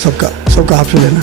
सबका हाथ लेना।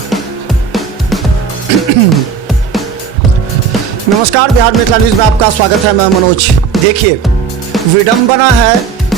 नमस्कार, बिहार मिथिला न्यूज में आपका स्वागत है। मैं मनोज। देखिए, विडंबना है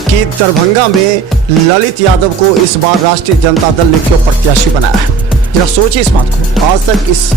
कि दरभंगा में ललित यादव को इस बार राष्ट्रीय जनता दल ने क्यों प्रत्याशी बनाया है। जरा सोचिए इस बात को। आज तक इस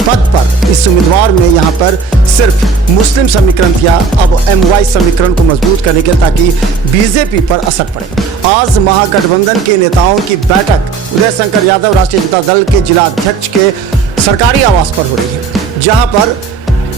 पद पर, इस उम्मीदवार में यहाँ पर सिर्फ मुस्लिम समीकरण किया, अब MY समीकरण को मजबूत करने के लिए ताकि बीजेपी पर असर पड़े। आज महागठबंधन के नेताओं की बैठक उदय शंकर यादव राष्ट्रीय जनता दल के जिला अध्यक्ष के सरकारी आवास पर हो रही है, जहां पर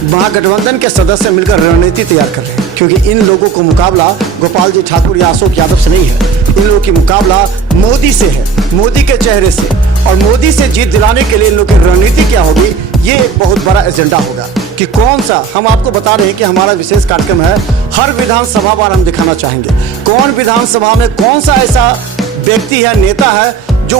महागठबंधन के सदस्य मिलकर रणनीति तैयार कर रहे हैं, क्योंकि इन लोगों को मुकाबला गोपाल जी ठाकुर या अशोक यादव से नहीं है। इन लोगों की मुकाबला मोदी से है, मोदी के चेहरे से, और मोदी से जीत दिलाने के लिए इन लोगों की रणनीति क्या होगी, ये एक बहुत बड़ा एजेंडा होगा कि कौन सा। हम आपको बता रहे हैं कि हमारा विशेष कार्यक्रम है, हर विधानसभा बार हम दिखाना चाहेंगे कौन विधानसभा में कौन सा ऐसा व्यक्ति है, नेता है, जो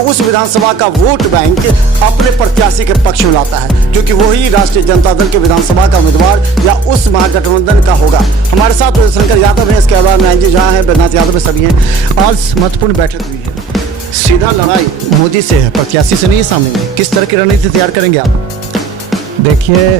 उस विधानसभा का वोट बैंक अपने प्रत्याशी के पक्ष में लाता है, जो कि वही राष्ट्रीय जनता दल के विधानसभा का उम्मीदवार या उस महागठबंधन का होगा। हमारे साथ उदय शंकर यादव है, इसके अलावा नारायण जी जहाँ है, बैद्यनाथ यादव है, सभी हैं। आज महत्वपूर्ण बैठक हुई है, सीधा लड़ाई मोदी से है, प्रत्याशी से नहीं सामने। किस तरह की रणनीति तैयार करेंगे आप? देखिए,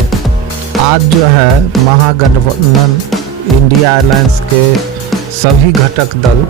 आज जो है महागठबंधन इंडिया अलायंस के सभी घटक दल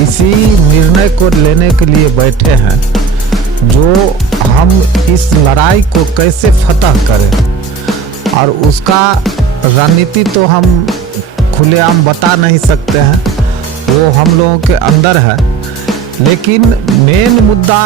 इसी निर्णय को लेने के लिए बैठे हैं, जो हम इस लड़ाई को कैसे फतह करें, और उसका रणनीति तो हम खुलेआम बता नहीं सकते हैं, वो हम लोगों के अंदर है। लेकिन मेन मुद्दा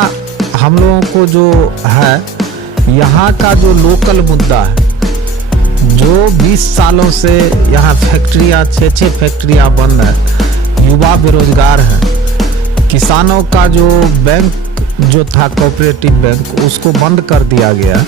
हम लोगों को जो है, यहाँ का जो लोकल मुद्दा है, जो 20 सालों से यहाँ फैक्ट्रियाँ 6 फैक्ट्रियाँ बंद है, युवा बेरोजगार है, किसानों का जो बैंक जो था कोऑपरेटिव बैंक, उसको बंद कर दिया गया,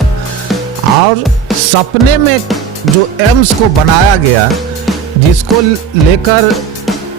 और सपने में जो एम्स को बनाया गया, जिसको लेकर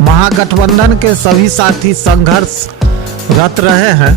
महागठबंधन के सभी साथी संघर्षरत रहे हैं,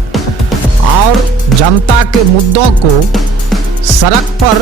और जनता के मुद्दों को सड़क पर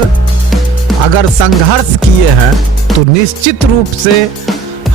अगर संघर्ष किए हैं, तो निश्चित रूप से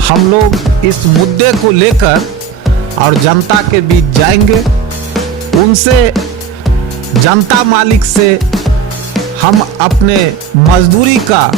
हम लोग इस मुद्दे को लेकर और जनता के बीच जाएंगे। उनसे, जनता मालिक से हम अपने मजदूरी का,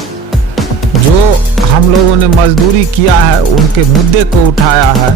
जो हम लोगों ने मजदूरी किया है, उनके मुद्दे को उठाया है,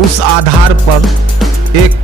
उस आधार पर एक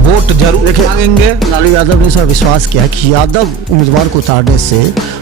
वोट जरूर मांगेंगे। लालू यादव ने सर विश्वास किया कि यादव उम्मीदवार को उतारने से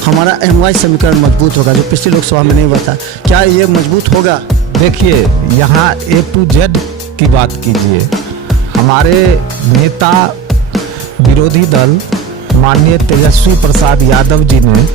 हमारा MY समीकरण मजबूत होगा, जो पिछली लोकसभा में नहीं हुआ था। क्या ये मजबूत होगा? देखिए, यहाँ A to Z की बात कीजिए। हमारे नेता विरोधी दल माननीय तेजस्वी प्रसाद यादव जी ने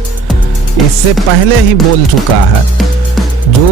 इससे पहले ही बोल चुका है, जो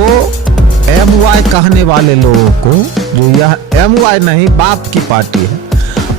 MY कहने वाले लोगों को, जो यह MY नहीं बाप की पार्टी है,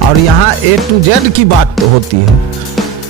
और यहाँ A to Z की बात होती है,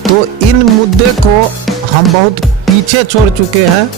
तो इन मुद्दे को हम बहुत पीछे छोड़ चुके हैं,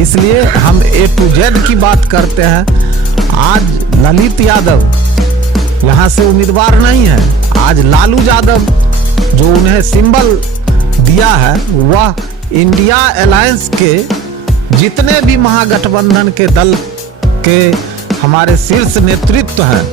इसलिए हम A to Z की बात करते हैं। आज ललित यादव यहाँ से उम्मीदवार नहीं है, आज लालू यादव जो उन्हें सिंबल दिया है, वह इंडिया अलायंस के जितने भी महागठबंधन के दल के हमारे शीर्ष नेतृत्व हैं,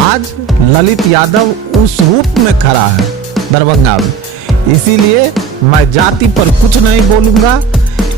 आज ललित यादव उस रूप में खड़ा है दरभंगा में। इसीलिए मैं जाति पर कुछ नहीं बोलूंगा।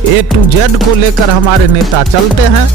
A to Z को लेकर हमारे नेता चलते हैं,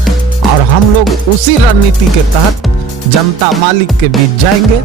और हम लोग उसी रणनीति के तहत जनता मालिक के बीच जाएंगे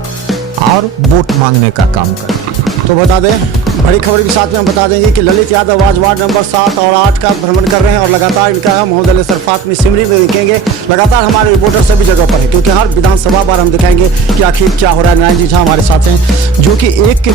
और वोट मांगने का काम करेंगे। तो बता दें, बड़ी खबर के साथ में हम बता देंगे कि ललित यादव आज वार्ड नंबर 7 और 8 का भ्रमण कर रहे हैं, और लगातार इनका मोहम्मद सरफात में सिमरी में दिखेंगे। लगातार हमारे रिपोर्टर सभी जगह पर है, क्योंकि हर विधानसभा बार हम दिखाएंगे कि आखिर क्या हो रहा है। नारायण जी झा हमारे साथ हैं, जो कि एक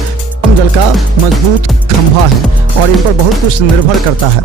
जल का मजबूत खंभा है, और इन पर बहुत कुछ निर्भर करता है।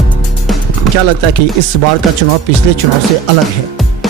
क्या लगता है कि इस बार का चुनाव पिछले चुनाव से अलग है?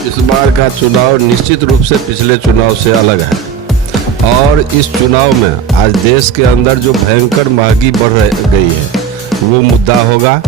इस बार का चुनाव निश्चित रूप से पिछले चुनाव से अलग है, और इस चुनाव में आज देश के अंदर जो भयंकर महंगी बढ़ गई है, वो मुद्दा होगा।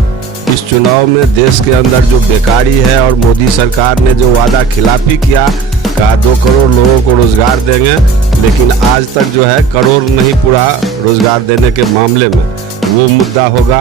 इस चुनाव में देश के अंदर जो बेकारी है, और मोदी सरकार ने जो वादा खिलाफी किया, कहा 2 करोड़ लोगों को रोजगार देंगे, लेकिन आज तक जो है करोड़ नहीं पूरा रोजगार देने के मामले में, वो मुद्दा होगा।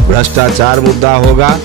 भ्रष्टाचार मुद्दा होगा,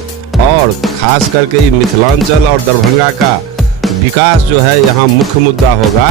और खास करके मिथिलांचल और दरभंगा का विकास जो है यहाँ मुख्य मुद्दा होगा।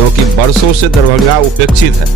क्योंकि बरसों से दरभंगा उपेक्षित है।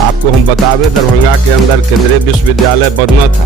आपको हम बता दें, दरभंगा के अंदर केंद्रीय विश्वविद्यालय बनना था,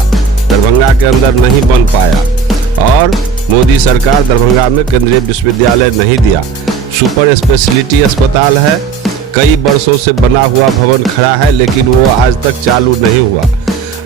दरभंगा के अंदर नहीं बन पाया और मोदी सरकार दरभंगा में केंद्रीय विश्वविद्यालय नहीं दिया। सुपर स्पेशलिटी अस्पताल है, कई वर्षों से बना हुआ भवन खड़ा है, लेकिन वो आज तक चालू नहीं हुआ।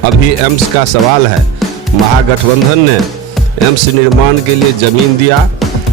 अभी एम्स का सवाल है, महागठबंधन ने एम्स निर्माण के लिए जमीन दिया,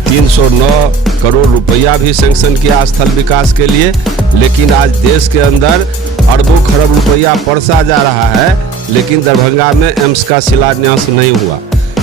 309 करोड़ रुपया भी सैंक्शन किया स्थल विकास के लिए, लेकिन आज देश के अंदर अरबों खरब रुपया परसा जा रहा है, लेकिन दरभंगा में एम्स का शिलान्यास नहीं हुआ।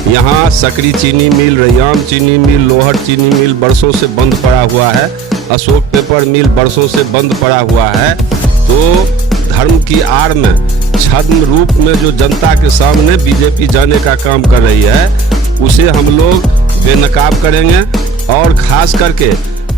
यहाँ सकरी चीनी मिल, रैयाम चीनी मिल, लोहट चीनी मिल वर्षों से बंद पड़ा हुआ है, अशोक पेपर मिल वर्षों से बंद पड़ा हुआ है। तो धर्म की आड़ में छद्म रूप में जो जनता के सामने बीजेपी जाने का काम कर रही है, उसे हम लोग बेनकाब करेंगे। और खास करके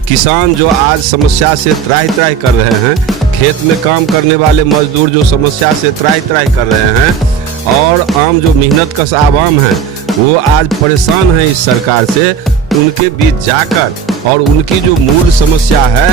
किसान जो आज समस्या से त्राहि त्राहि कर रहे हैं, खेत में काम करने वाले मजदूर जो समस्या से त्राहि त्राहि कर रहे हैं, और आम जो मेहनतकश आवाम है वो आज परेशान है इस सरकार से, उनके बीच जाकर और उनकी जो मूल समस्या है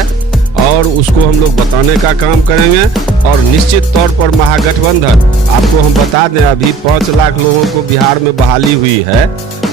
और उसको हम लोग बताने का काम करेंगे। और निश्चित तौर पर महागठबंधन, आपको हम बता दें, अभी 5 लाख लोगों को बिहार में बहाली हुई है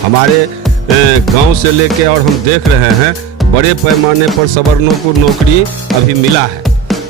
हमारे गांव से लेके, और हम देख रहे हैं बड़े पैमाने पर सवर्णों को नौकरी अभी मिला है,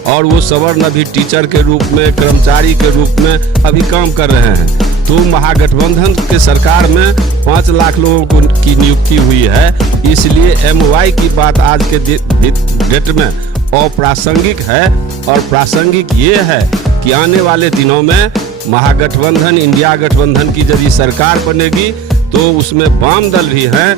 और वो सवर्ण अभी टीचर के रूप में, कर्मचारी के रूप में अभी काम कर रहे हैं। तो महागठबंधन के सरकार में 5 लाख लोगों को की नियुक्ति हुई है, इसलिए MY की बात आज के डेट में अप्रासंगिक है। और प्रासंगिक ये है कि आने वाले दिनों में महागठबंधन, इंडिया गठबंधन की यदि सरकार बनेगी तो उसमें वाम दल भी हैं,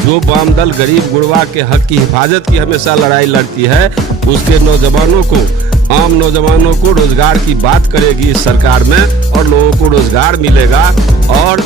जो वाम दल गरीब गुरबा के हक की हिफाजत की हमेशा लड़ाई लड़ती है, उसके नौजवानों को, आम नौजवानों को रोजगार की बात करेगी इस सरकार में, और लोगों को रोजगार मिलेगा। और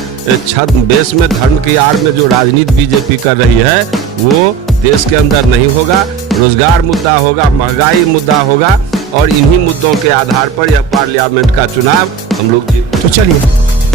छद्म बेस में धर्म की आड़ में जो राजनीति बीजेपी कर रही है वो देश के अंदर नहीं होगा। रोजगार मुद्दा होगा, महंगाई मुद्दा होगा, और इन्हीं मुद्दों के आधार पर यह पार्लियामेंट का चुनाव हम लोग जीत। तो चलिए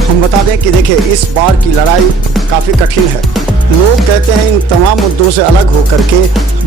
हम बता दें कि देखिए, इस बार की लड़ाई काफ़ी कठिन है। लोग कहते हैं इन तमाम मुद्दों से अलग होकर के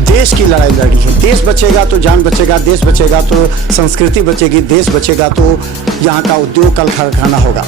देश की लड़ाई लड़ी है। देश बचेगा तो जान बचेगा, देश बचेगा तो संस्कृति बचेगी, देश बचेगा तो यहाँ का उद्योग कल कारखाना होगा।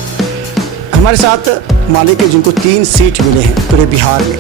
हमारे साथ मालिक है जिनको 3 सीट मिले हैं पूरे बिहार में,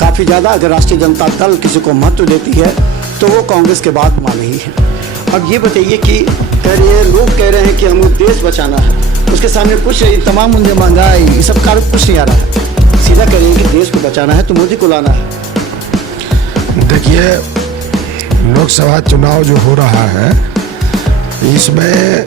काफ़ी ज़्यादा। अगर राष्ट्रीय जनता दल किसी को महत्व देती है तो वो कांग्रेस के बाद माले ही है। अब ये बताइए कि लोग कह रहे हैं कि हमको देश बचाना है, उसके सामने कुछ तमाम मुद्दे, महंगाई, ये सब कारण कुछ नहीं आ रहा है। सीधा कह रहे हैं कि देश को बचाना है तो मोदी को लाना है। देखिए, लोकसभा चुनाव जो हो रहा है इसमें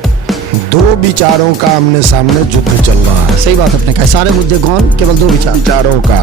2 विचारों का आमने सामने युद्ध चल रहा है। सही बात आपने कहा, सारे मुद्दे गौन, केवल 2 विचारों का।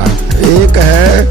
एक है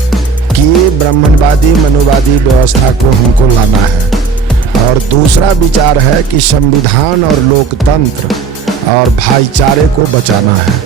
कि ब्राह्मणवादी मनुवादी व्यवस्था को हमको लाना है, और दूसरा विचार है कि संविधान और लोकतंत्र और भाईचारे को बचाना है।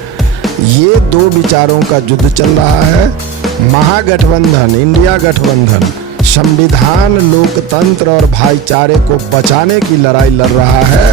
ये 2 विचारों का युद्ध चल रहा है। महागठबंधन, इंडिया गठबंधन संविधान, लोकतंत्र और भाईचारे को बचाने की लड़ाई लड़ रहा है।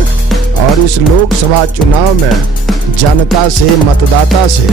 और इस लोकसभा चुनाव में जनता से, मतदाता से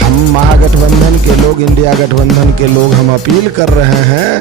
हम महागठबंधन के लोग, इंडिया गठबंधन के लोग हम अपील कर रहे हैं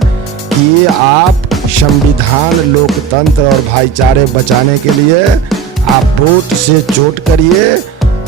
कि आप संविधान, लोकतंत्र और भाईचारे बचाने के लिए आप वोट से चोट करिए।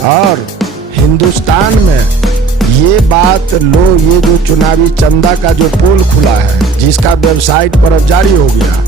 और हिंदुस्तान में ये बात ये जो चुनावी चंदा का जो पोल खुला है, जिसका वेबसाइट पर अब जारी हो गया,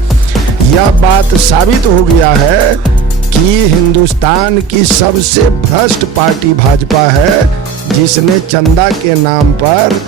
यह बात साबित हो गया है कि हिंदुस्तान की सबसे भ्रष्ट पार्टी भाजपा है, जिसने चंदा के नाम पर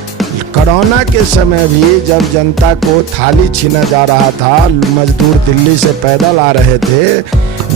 कोरोना के समय भी जब जनता को थाली छीना जा रहा था, मजदूर दिल्ली से पैदल आ रहे थे,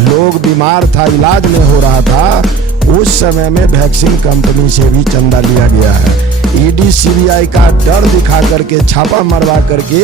लोग बीमार था, इलाज नहीं हो रहा था, उस समय में वैक्सीन कंपनी से भी चंदा लिया गया है। ईडी सीबीआई का डर दिखा करके, छापा मरवा करके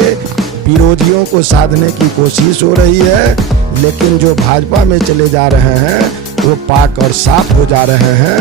विरोधियों को साधने की कोशिश हो रही है। लेकिन जो भाजपा में चले जा रहे हैं वो पाक और साफ हो जा रहे हैं।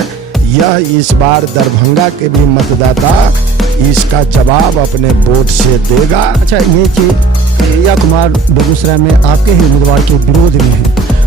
यह इस बार दरभंगा के भी मतदाता इसका जवाब अपने वोट से देगा। अच्छा, ये चीज कन्हैया कुमार बेगूसराय में आपके ही उम्मीदवार के विरोध में है,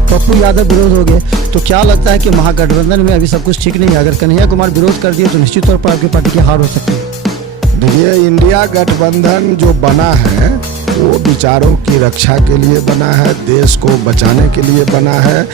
पप्पू यादव विरोध हो गए, तो क्या लगता है कि महागठबंधन में अभी सब कुछ ठीक नहीं है? अगर कन्हैया कुमार विरोध कर दिए तो निश्चित तौर पर आपकी पार्टी की हार हो सकती है। देखिए, इंडिया गठबंधन जो बना है वो विचारों की रक्षा के लिए बना है, देश को बचाने के लिए बना है।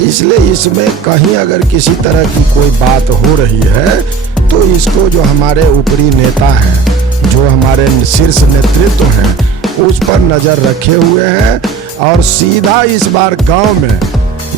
इसलिए इसमें कहीं अगर किसी तरह की कोई बात हो रही है तो इसको जो हमारे ऊपरी नेता हैं, जो हमारे शीर्ष नेतृत्व हैं, उस पर नज़र रखे हुए हैं। और सीधा इस बार गांव में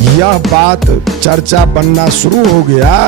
यह बात चर्चा बनना शुरू हो गया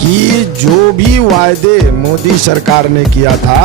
कि जो भी वायदे मोदी सरकार ने किया था,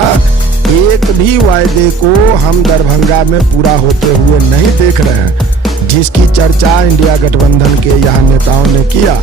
एक भी वायदे को हम दरभंगा में पूरा होते हुए नहीं देख रहे हैं, जिसकी चर्चा इंडिया गठबंधन के यहाँ नेताओं ने किया।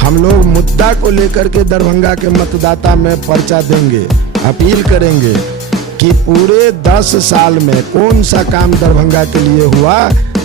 हम लोग मुद्दा को लेकर के दरभंगा के मतदाता में पर्चा देंगे, अपील करेंगे कि पूरे 10 साल में कौन सा काम दरभंगा के लिए हुआ,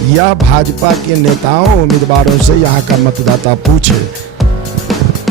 यह भाजपा के नेताओं उम्मीदवारों से यहाँ का मतदाता पूछे।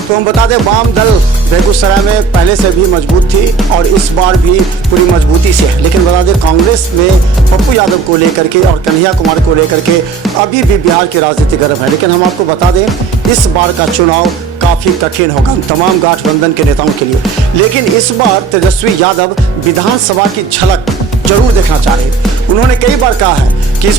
तो हम बता दें, वाम दल बेगूसराय में पहले से भी मजबूत थी और इस बार भी पूरी मजबूती से है। लेकिन बता दें, कांग्रेस में पप्पू यादव को लेकर के और कन्हैया कुमार को लेकर के अभी भी बिहार की राजनीति गर्म है। लेकिन हम आपको बता दें, इस बार का चुनाव काफ़ी कठिन होगा तमाम गठबंधन के नेताओं के लिए। लेकिन इस बार तेजस्वी यादव विधानसभा की झलक जरूर देखना चाह रहे हैं। उन्होंने कई बार कहा है कि इस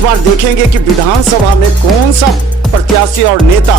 बार देखेंगे कि विधानसभा में कौन सा प्रत्याशी और नेता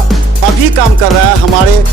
अभी काम कर रहा है हमारे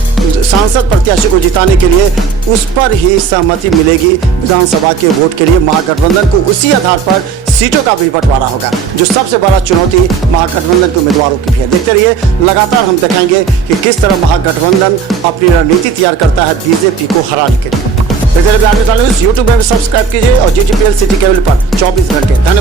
सांसद प्रत्याशी को जिताने के लिए, उस पर ही सहमति मिलेगी विधानसभा के वोट के लिए। महागठबंधन को उसी आधार पर सीटों का भी बंटवारा होगा, जो सबसे बड़ा चुनौती महागठबंधन के उम्मीदवारों की भी है। देखते रहिए, लगातार हम दिखाएंगे कि किस तरह महागठबंधन अपनी रणनीति तैयार करता है बीजेपी को हराने के लिए। देखते रहिए बिहार न्यूज़ यूट्यूब में सब्सक्राइब कीजिए और GTPL सिटी केबल पर 24 घंटे। धन्यवाद।